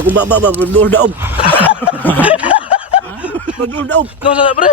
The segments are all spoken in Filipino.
Ako baba ba, berdor daob. Berdor daob. Kau salah pre?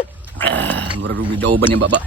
Berdor daoban yang baba.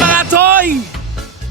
Mga Choy!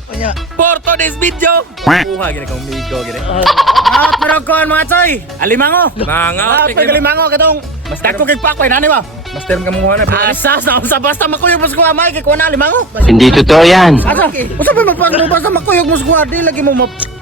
Kanya. For today's video. Kuha gini kau migo gini. At meron mga Choy. Alimango. Mangaw. Pagalimango katong. Mas dako kay Pakpay nani ba? Master kamu muna pre. Asas na sa basta makuyog mas kuha may kay kuha na alimango. Hindi totoo yan. Asa? Usa pa magpasmo basta makuyog mas kuha di lagi mo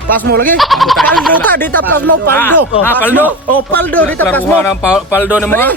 pas mo lagi. Paldo ta dita pas mo paldo. Paldo? Oh, paldo dita pas mo. Laruan ng paldo na mo ha?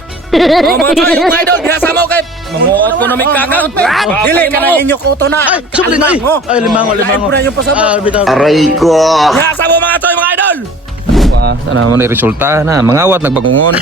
Oh, mga Choy, yung idol, bihasa mo kay Manguot ko na may kakang. Dili ka na ninyo kuto na. Ay, subli na eh. Ay, limango. Lain po na yung pasabot. Aray ko. Bihasa mo mga Choy, mga idol. Wah, sana mo na resulta na. Mangawat nagbagungon.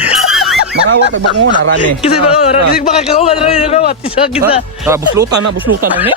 Mangawat nagbagungon arami. Kasi baka kauman rin yung gawat. Isa. Tara buslutan na ni.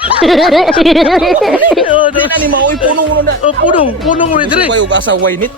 Di na ni maoy punong na. Punong mo Dire. Suway ug asa waynit.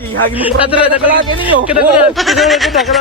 Ihagi mo Kadra lagi ninyo. Kada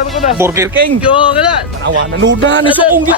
ko na. Burger King. Yo, kada. Awa na nuda ni suong gid.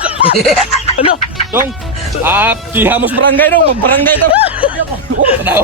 Ano? Dong. Kihamos barangay dong, barangay to. Tanaw.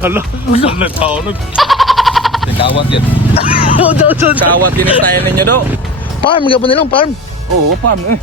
Hala. Hala tao nag. Kawat yan. Kawat din ang style ninyo do. Farm, gapon nilang farm. Oo, pan eh.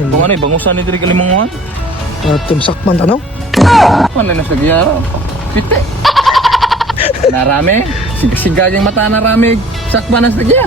Kung ano eh, bangusan ni diri kalimanguan. Tumsakman tanong. Pan na sa giyara. Pite. Narame, siga yung mata narame. Sakpan na sa giya.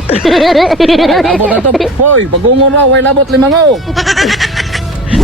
Labot na to. Hoy, bagungon raw, way labot limangaw.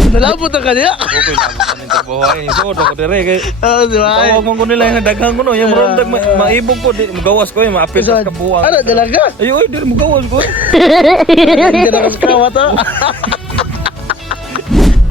Nalabot na kanila. Okay, labot na trabaho ay. So, ako dire kay. Di ba? Tawag mo ko nila yung daghang ko no, yung rondag maibog ko, di magawas ko, maapit sa kabuang. Ano, dalaga? Ay, oy, di magawas ko. Hindi na kasi kawat ha.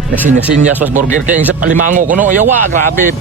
Nasinya-sinyas pas Burger King sa Palimango ko no. Yawa, grabe.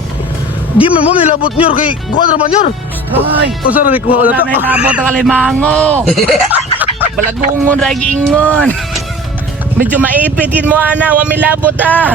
Di man mo nilabot nyor kay kuwadra man nyor. Ay, usa na kuha na to. Wala na nabot ang alimango. Balagungon, ragingon. Medyo maipitin mo, ana. Wami labot, ah.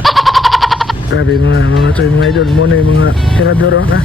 Grabe mga Choy, mga idol. Muna yung mga tirador ha.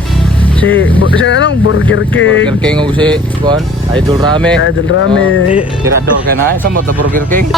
Si anong Burger Burger King. King o si Kuan, Idol Rame. Idol Rame. Tirador ka na, sa mo ta Burger King.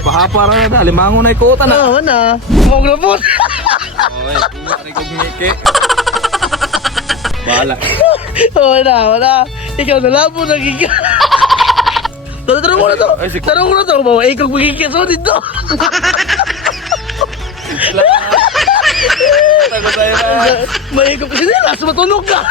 Pahapa ra na, limango na ikutan na. Oo na. Mo glabot. Oy, pari ko ngike. Bala. Wala. Ikaw nalabo na giga. Tara mo na to. Ay, si- Tara mo na to. Bawa, ikaw magkikito dito. Tago tayo na. May ikaw kasi nila. Matunog ka.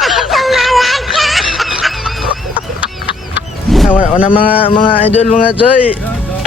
Wala mga idol, mga Choy.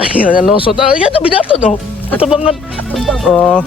Ay, wala losot. Ay, ito binato, no? Ito bangat. Oh.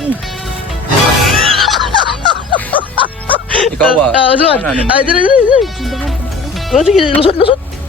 Ikaw ba? Suman. Ano, ano? Ay, dali. Oh, sige, lusot.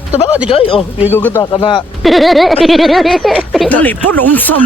Tabangat, ikaw. Oh, bigo kita ka na. Dali po, naumsam.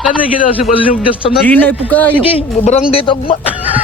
Kanina ginawa si Pasin yung gas na. Hinay po kayo. Sige, barangay tagma.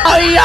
Ay,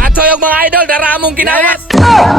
Ato yung mga idol, dara mong kinawat.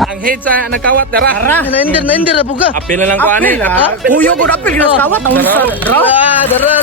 Ang hit sa nagkawat, dara. Naindir na po ka. Apil na lang ko ani. Kuyo ko napil kinasawat. Naumsam. Dara.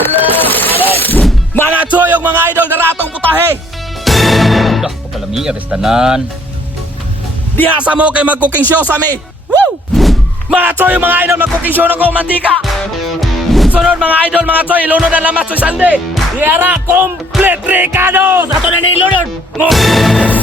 Mga choyong mga idol, dara atong putahe. Dah, pagkalami, arestanan. Dihasa mo kay mag-cooking show sa mi. Woo! Mga choy, mga idol, mag-cooking show na ko, mantika. Sunod mga idol, mga choy, ilunod ang lamas sa Sunday. Diara, complete Ricados. Ato na nilunod.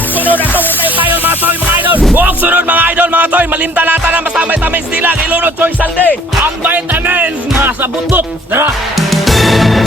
Sunod ato kayo mga choy, mga idol. Huwag sunod mga idol, mga choy, malimtalata na masamay-tamay stilang. Ilunod choy Sunday. Ang vitamins, mga sabutbut. Dara.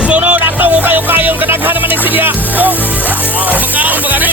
Sunod ato kayo kadaghan naman ng silya. Magkaon ba gani?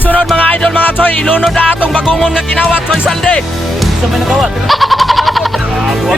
Sunod mga idol, mga choy, ilunod na atong bagungon nga kinawat choy Sunday. Sa may nakawat.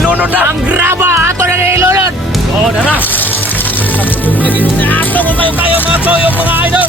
Ilunod na. Ang graba, ato na ilunod. Oo, dara. Ato kayo mga choy, mga idol.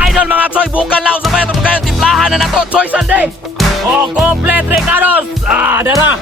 Idol mga choy, bukan lao sa bayan kayo timplahan na nato choy Sunday. Oh, complete Ricados. Dara.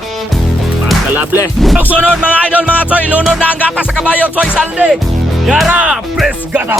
Kalable. Sunod mga idol, mga choy, lunod na ang gata sa kabayo choy Sunday. Dara, press gata.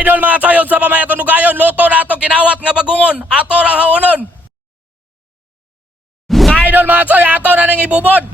Idol mga choy, sa pamayaton nugayon, luto na atong kinawat nga bagungon. Ato lang haunon. Idol mga choy, ato na ning ibubod.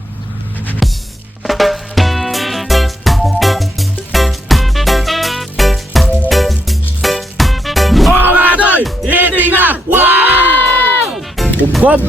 Bob.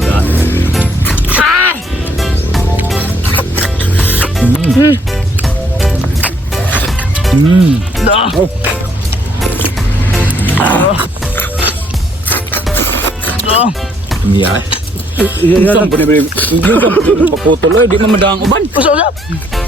Iya. Isang pa paputol eh. Di mamadang uban. Usap.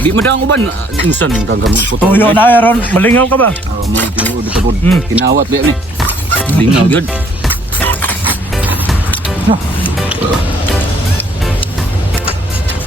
Di madang uban. Insan kagam putol. Tuyo na Aaron, malingaw ka ba? Mo tinuod dito pod. Kinawat ba ni. Lingaw gyud.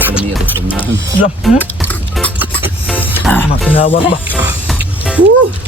Kalami ato tanahan. Lang. Makinawat ba?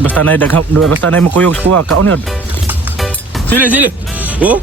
Basta na daghang basta na mo kuyog sa kuha kaon yun. Sili sili. Oh.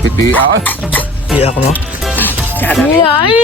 Piti ah. Iya ako no. Ay,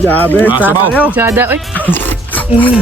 Grabe, Sabaw. sada, oy.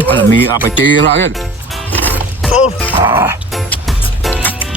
Kalami apa tira gyud. Oh,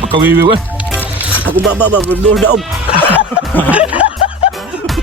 Pagkawiwi ko. aku baba berdua daog.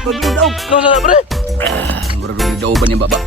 Berdua daog. Kau salah bre? Baru di dauban yang baba.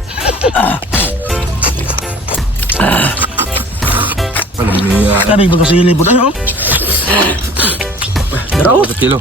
Kami berkasili pun ayo. Berapa kilo?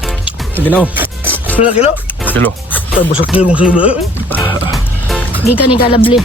Ginaw. Pila kilo? Kilo. Ay busak kilong sila. Di ka ni kalabli.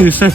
Isa.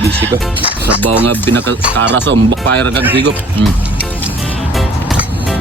Bisi ko. Sabaw nga binakaras o bakpire kang higop.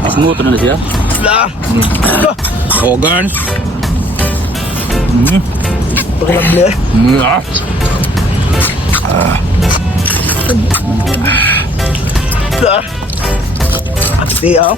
Smooth na siya. Lah. Hogan. Pakalable. Ah. Lah. Iya.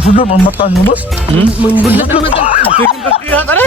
Sudah mamatan mo bos. Munggudlat naman to. Iya tare.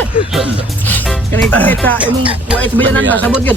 Kaya kita, imong wais bayanan ba, sabot yun.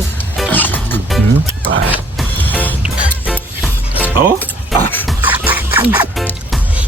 Oh.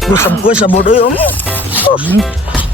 Gusap ko sa bodoy om.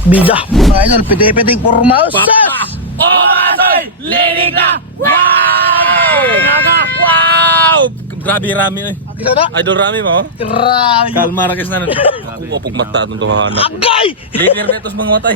Bija. Mga idol, piti-piting pormaus. Oh, mga toy! Linig na! Wow! Wow! Grabe rami eh. Kita na. Idol rami mo. Grabe. Kalma ra kes na. Upok mata itong tuhahan. Agay! Linear na ito sa mga matay.